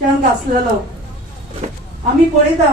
शांक आसलेलो आम्ही पळयता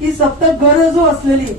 की फक्त गरजो असलेली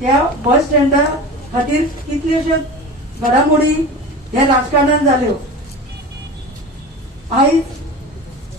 त्या बस स्टँडा खातीर कितल्योश्यो घडामोडी ह्या राजकारणात जाल्यो. आयज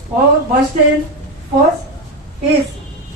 हो बस स्टँड फर्स्ट फेज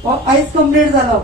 हो आयज कंप्लीट जालो.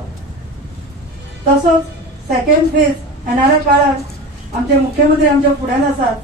तसोच सेकंड फेज येणाऱ्या काळात आमचे मुख्यमंत्री आमच्या फुड्यान आसात,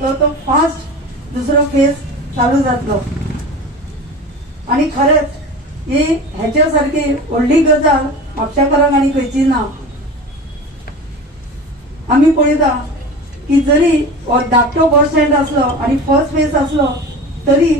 तर तो फास्ट दुसरो फेज चालू जातलो. आणि खरेंच ही ह्याच्या सारखी व्हडली गजाल म्हापशेकारांक आनी खंयची ना. आम्ही पळयता की जरी हो धाकटो बस स्टँड असलो आणि फर्स्ट फेज असलो तरी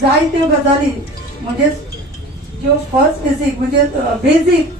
जायत्यो गजाली म्हणजे ज्यो फर्स्ट बेसिक म्हणजे बेसिक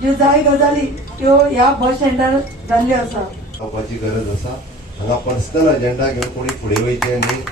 ज्यो जाय गजाली त्यो ह्या बस स्टँडार जाल्ल्यो आसा. जावपाची गरज आसा. हांगा पर्सनल अजेंडा घेवन कोणी फुडें वयचे आनी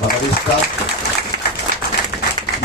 म्हाका दिसता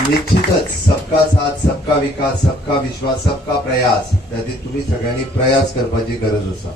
निश्चितच सबका साथ सबका विकास सबका विश्वास सबका प्रयास त्याची तुम्ही सगळ्यांनी प्रयास करपाची गरज आसा.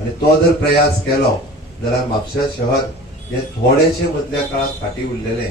आणि तो जर प्रयास केलो जाल्यार म्हापशा शहर हे थोडेशे मदल्या काळात फाटी उरलेले.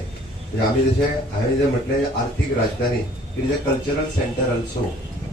आम्ही जशे हांवें जे म्हटले आर्थीक राजधानी it is a cultural centre also,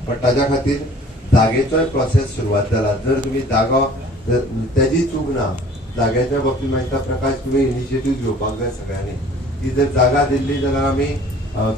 पण ताज्या खातीर जागेचोय प्रोसेस सुरवात जाला. जर तुम्ही जागो त्याची चूक ना, जाग्याच्या बाबतीत माहिती प्रकाश तुम्ही इनिशिएटिव्ह घेवपाक जाय सगळ्यांनी. ती जर जागा दिल्ली जाल्यार आम्ही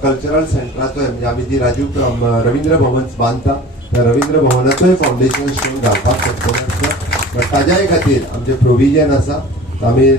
कल्चरल सेंटराचो म्हणजे आम्ही जी राजीव रवींद्र भवन बांधता त्या रवींद्र भवनाचोय फाउंडेशन स्टोन घालपाक शकता. ताज्याय खातीर आमचे प्रोविजन आसा. आम्ही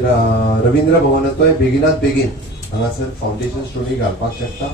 रवींद्र भवनाचोय बेगिनात बेगीन हांगासर फाउंडेशन स्टोनी घालपाक शकता.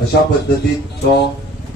अशा पद्दतीन तो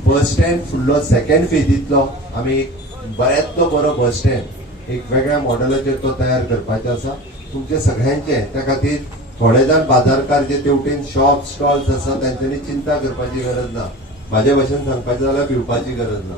बस स्टँड फुडलो सेकंड फेजींतलो आमी एक बऱ्यांतलो बरो बस स्टँड एक वेगळ्या मॉडेलाचेर तो तयार करपाचो आसा. तुमचे सगळ्यांचे त्या खातीर थोडे जाण बाजारकार जे तेवटेन शॉप स्टॉल्स आसा तांच्यांनी चिंता करपाची गरज ना. माझ्या भाशेन सांगपाचें जाल्यार भिवपाची गरज ना.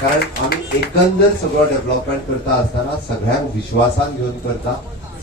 कारण आम्ही एकंदर सगळो डेव्हलपमेंट करता आसतना सगळ्यांक विश्वासान घेवन करता,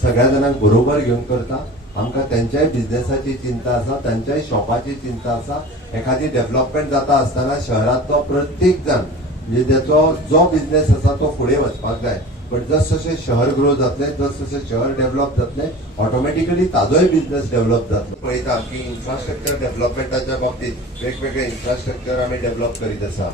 सगळ्या जाणांक बरोबर घेवन करता. आमकां त्यांच्याय बिझनेसाची चिंता आसा, त्यांच्याय शॉपाची चिंता आसा. एखादी डेव्हलपमेंट जाता आसतना शहरांतलो प्रत्येक जण म्हणजे त्याचो जो बिझनेस आसा तो फुडें वचपाक जाय. पण जसजशें शहर ग्रो जातले जसजशें शहर डेव्हलप जातले ऑटोमॅटिकली ताजोय बिझनेस डेव्हलप जातलो. पळयता की इन्फ्रास्ट्रक्चर डेव्हलपमेंटाच्या बाबतीत वेगवेगळे इन्फ्रास्ट्रक्चर आमी डेव्हलप करीत आसा.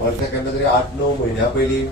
वर्षा केन्ना तरी 8-9 म्हयन्या पयलीं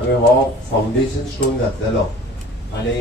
आमी हो फाउंडेशन स्टोन घातलेलो आनी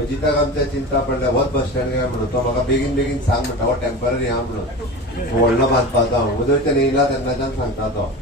अजिताक आमच्या चिंता पडल्या होच बस स्टँड काय म्हणून. तो म्हाका बेगीन बेगीन सांग म्हणटा हो टेम्पररी आहा म्हणून व्हडलो बांदपाचो. हांव उदयच्यान येयला तेन्नाच्यान सांगता तो.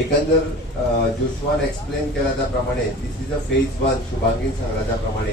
एकंदर जोशवान एक्सप्लेन केला त्या प्रमाणे दिस इज अ फेज 1. शुभांगीन सांगला त्या प्रमाणे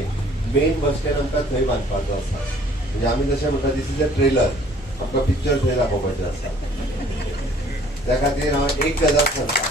मेन बस स्टँड आमकां थंय बांदपाचो आसा. म्हणजे आमी जशें म्हणटा दिस इज अ ट्रेलर, आमकां पिक्चर थंय दाखोवपाचें आसा. त्या खातीर हांव एक गजाल सांगता,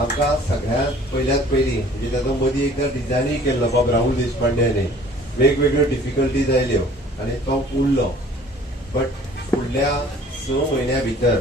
आमकां सगळ्यात पयल्यात पयलीं म्हणजे ताचो मदीं एकदा डिझायनूय केल्लो बाब राहुल देशपांडेने. वेगवेगळ्यो डिफिकल्टीज आयल्यो आनी तो उरलो. बट फुडल्या 6 म्हयन्या भितर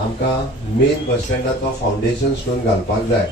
आमकां मेन बस स्टँडाचो फाउंडेशन स्टोन घालपाक जाय.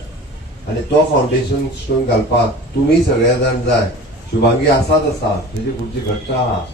आनी तो फाउंडेशन स्टोन घालपाक तुमी सगळे जाण जाय. शुभांगी आसाच आसा, तेजी खुर्ची घट्ट आहा,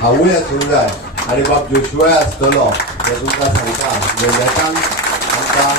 हांवूय आसूंक जाय आनी बाब जोशुआय आसतलो. ते तुमकां सांगता नेटान आमकां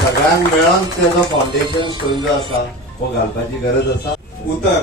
सगळ्यांक मेळोन तेजो फाउंडेशन स्टोन जो आसा तो घालपाची गरज आसा. उत्तर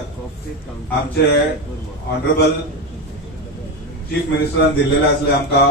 आमचे ऑनरेबल चीफ मिनिस्टरान दिल्लेले असले आमकां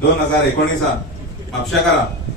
2019 म्हापशेकारांक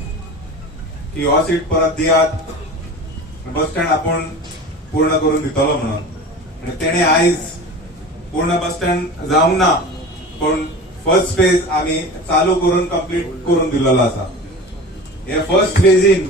की हो सीट परत दियात, बस स्टँड आपूण पूर्ण करून दितलो म्हणून. आनी तेणे आयज पूर्ण बस स्टँड जावंक ना पण फर्स्ट फेज आमी चालू करून कंप्लीट करून दिल्लो आसा. हे फर्स्ट फेजीन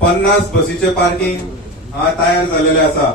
50 बसीचे पार्किंग तयार झालेले आसा.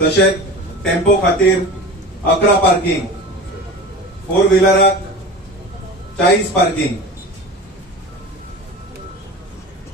तशेंच टेम्पो खातीर 11 parking, 4 व्हिलराक 40 parking,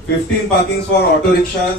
15 parking for auto रिक्षाज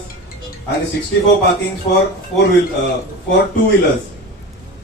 आणि 64 पार्किंग फॉर 2 व्हिलर्स.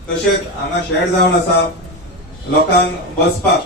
तशेंच हांगा शेड जावन आसा लोकांक बसपाक.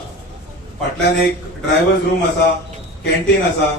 फाटल्यान एक ड्रायव्हर्स रूम आसा, कॅन्टीन आसा.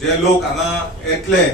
जे लोक हांगा येतले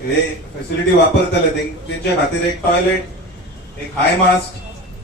हे फॅसिलिटी वापरतले तेंच्या खातीर एक टॉयलेट, एक हाय मास्ट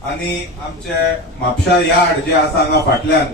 आणि आमचे म्हापशा यार्ड जे आसा हांगा फाटल्यान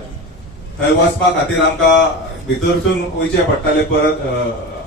थंय वचपा खातीर आमकां भितरसून वयचे पडटाले परत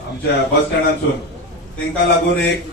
आमच्या बस स्टँडांतसून तांकां लागून एक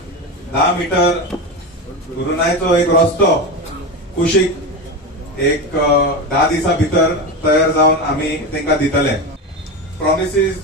10 मीटर गुरुनायचो एक रस्तो कुशीक एक 10 दिसा भितर तयार जावन आमी तांकां दितले. प्रॉमिसीस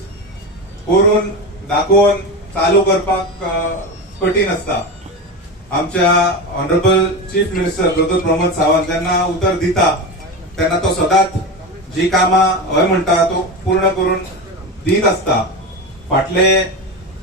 करून दाखोवन चालू करपाक कठीण आसता. आमच्या ऑनरेबल चीफ मिनिस्टर दोतोर प्रमोद सावंत जेन्ना उतर दिता तेन्ना तो सदांच जी कामां हय म्हणटा तो पूर्ण करून दीत आसता. फाटले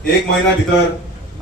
1 म्हयन्या भितर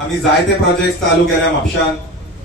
आमी जायते प्रोजेक्ट चालू केल्या म्हापशान,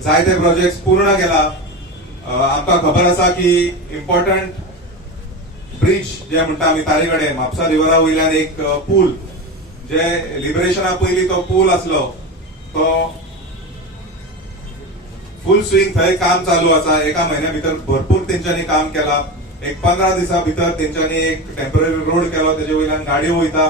जायते प्रोजेक्ट पूर्ण केला. आमकां खबर आसा की इम्पॉर्टंट ब्रिज जे म्हणटा आमी तारे कडेन म्हापसा रिव्हरा वयल्यान एक पूल जे लिबरेशना पयलीं तो पूल आसलो तो फुल स्विंग थंय काम चालू आसा. 1 म्हयन्या भितर भरपूर तेंच्यांनी काम केला. एक 15 दिसा भितर तेंच्यांनी एक टेम्पररी रोड केलो, तेजे वयल्यान गाडयो वयता,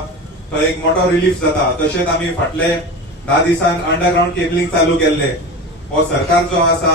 थंय एक मोठो रिलीफ जाता. तशेंच आमी फाटले 10 दिसान अंडरग्राउंड केबलिंग चालू केल्ले. हो सरकार जो आसा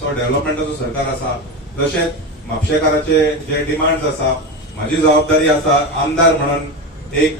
तो डेव्हलपमेंटाचो सरकार आसा. तशेंच म्हापशेकाराचे जे डिमांड्स आसा, म्हाजी जबाबदारी आसा आमदार म्हणून एक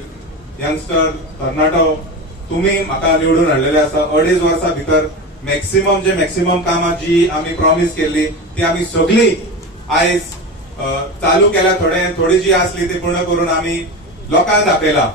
यंगस्टर तरणाटो तुमी म्हाका निवडून हाडलेले आसा. 2.5 वर्सां भितर मॅक्सिमम कामां जी आमी प्रॉमिस केल्ली ती आमी सगळी आयज चालू केल्या. थोडी जी आसली ती पूर्ण करून आमी लोकांक दाखयला.